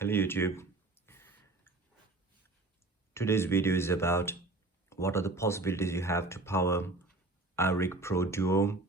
Hello YouTube. Today's video is about what are the possibilities you have to power iRig Pro Duo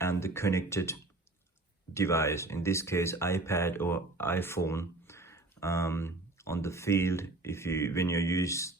and the connected device, in this case iPad or iPhone, on the field when you use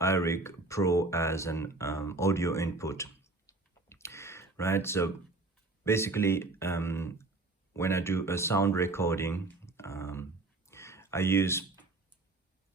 iRig Pro as an audio input, right? So basically when I do a sound recording, I use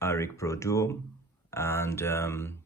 iRig Pro Duo and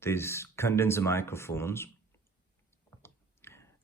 these condenser microphones,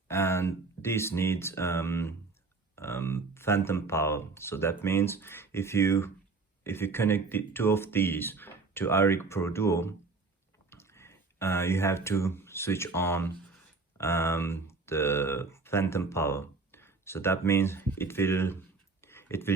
and this needs phantom power. So that means if you connect the two of these to iRig Pro Duo, you have to switch on the phantom power. So that means it will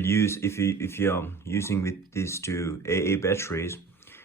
use, if you are using with these two AA batteries,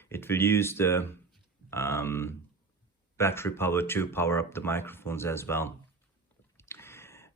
it will use the battery power to power up the microphones as well.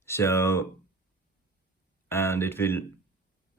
So, and it will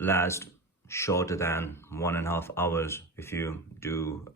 last shorter than 1.5 hours if you do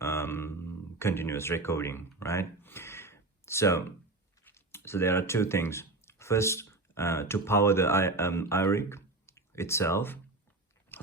continuous recording, right? So there are two things. First, to power the iRig itself.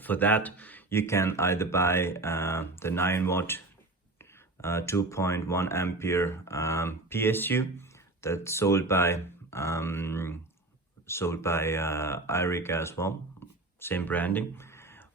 For that, you can either buy the 9-watt 2.1 ampere PSU that's sold by iRig as well, same branding,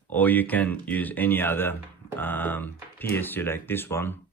or you can use any other PSU like this one,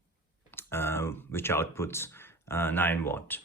which outputs 9 watt,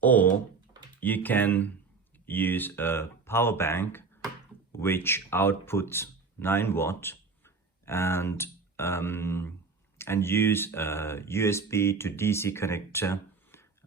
or you can use a power bank which outputs 9 watt and use a USB to DC connector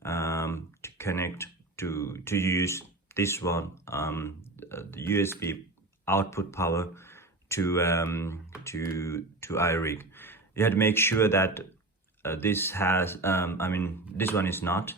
to connect to use this one, the USB output power to iRig. You have to make sure that this has this one is not.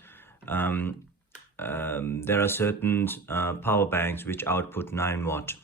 There are certain power banks which output 9 watt.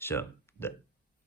So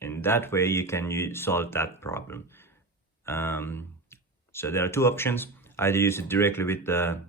in that way you can solve that problem. So there are two options: either use it directly with the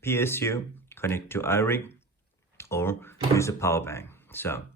PSU, connect to iRig, or use a power bank. So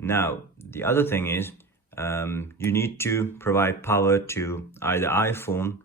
now the other thing is you need to provide power to either iPhone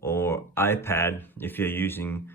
or iPad if you're using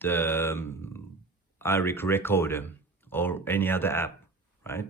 the iRig recorder or any other app, right?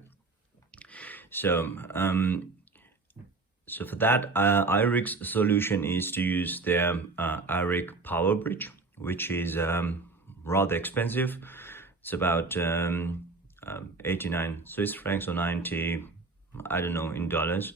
So so for that, iRig's solution is to use their iRig PowerBridge, which is rather expensive. It's about 89 Swiss francs or 90, I don't know, in dollars.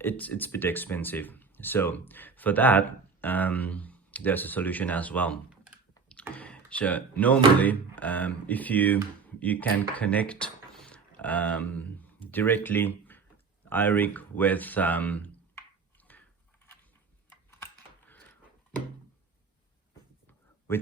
It's a bit expensive. So for that, there's a solution as well. So normally, if you can connect directly iRig with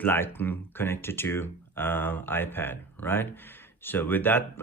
Lightning connected to iPad, right? So with that,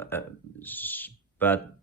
but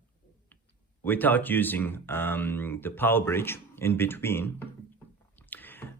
without using the PowerBridge in between,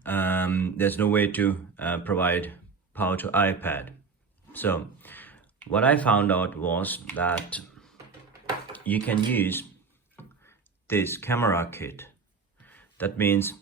there's no way to provide power to iPad. So what I found out was that you can use this camera kit. That means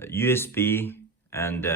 USB and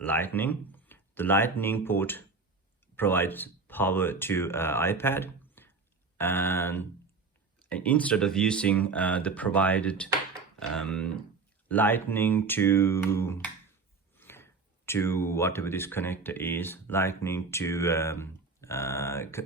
Lightning. The Lightning port provides power to iPad, and instead of using the provided Lightning to whatever this connector is, Lightning to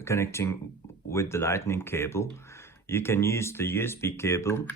connecting with the Lightning cable, you can use the USB cable,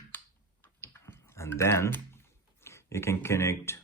and then you can connect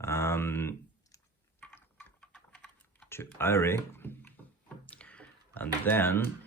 to iRig, and then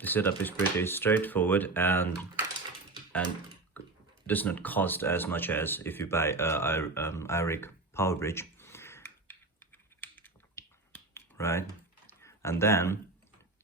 the setup is pretty straightforward and does not cost as much as if you buy iRig PowerBridge, right? And then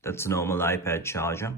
that's a normal iPad charger.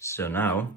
So now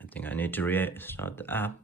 I think I need to restart the app.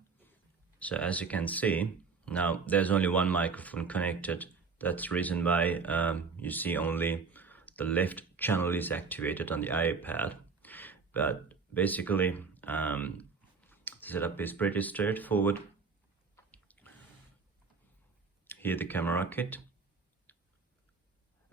So as you can see, now there's only one microphone connected. That's the reason why you see only the left channel is activated on the iPad. But basically, the setup is pretty straightforward. Here the camera kit,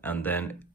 and then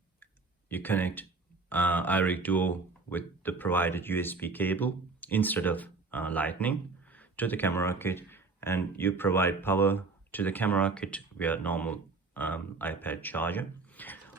you connect iRig Duo with the provided USB cable instead of Lightning to the camera kit, and you provide power to the camera kit via normal iPad charger,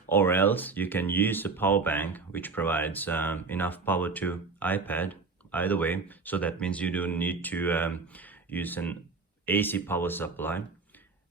or else you can use a power bank which provides enough power to iPad either way. So that means you don't need to use an AC power supply,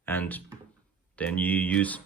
and then you use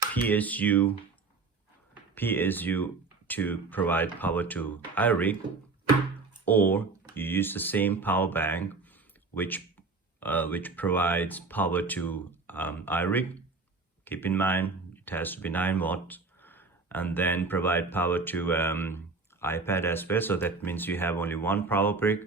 PSU to provide power to iRig, or you use the same power bank which provides power to iRig. Keep in mind it has to be 9 watts, and then provide power to iPad as well. So that means you have only one PowerBridge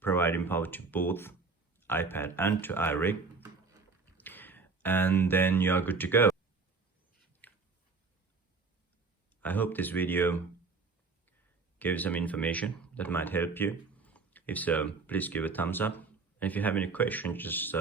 providing power to both iPad and to iRig, and then you are good to go. I hope this video gave you some information that might help you. If so, please give a thumbs up. And if you have any questions, just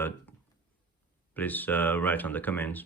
please write on the comments.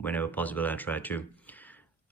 Whenever possible, I'll try to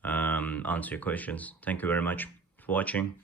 answer your questions. Thank you very much for watching.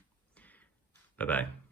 Bye-bye.